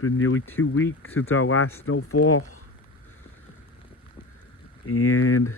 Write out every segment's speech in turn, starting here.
been nearly 2 weeks since our last snowfall, and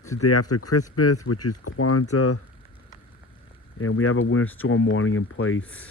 it's the day after Christmas, which is Kwanzaa, and we have a winter storm warning in place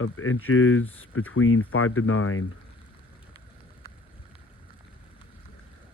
of inches between 5 to 9.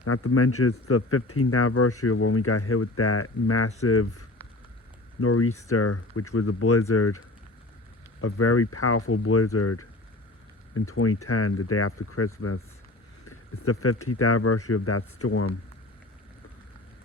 Not to mention it's the 15th anniversary of when we got hit with that massive nor'easter, which was a blizzard, a very powerful blizzard in 2010, the day after Christmas. It's the 15th anniversary of that storm.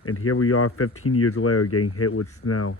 And here we are 15 years later getting hit with snow.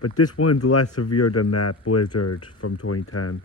But this one's less severe than that blizzard from 2010.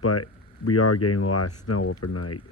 But we are getting a lot of snow overnight.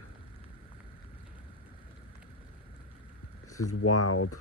This is wild.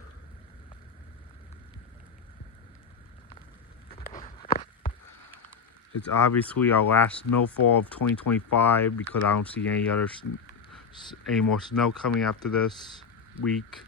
It's obviously our last snowfall of 2025 because I don't see any more snow coming after this week.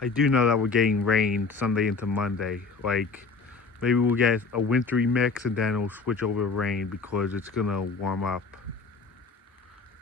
I do know that we're getting rain Sunday into Monday. Like, maybe we'll get a wintry mix and then it'll switch over to rain because it's gonna warm up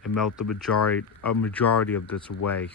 and melt a majority of this away.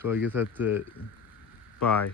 So I guess that's it. Bye.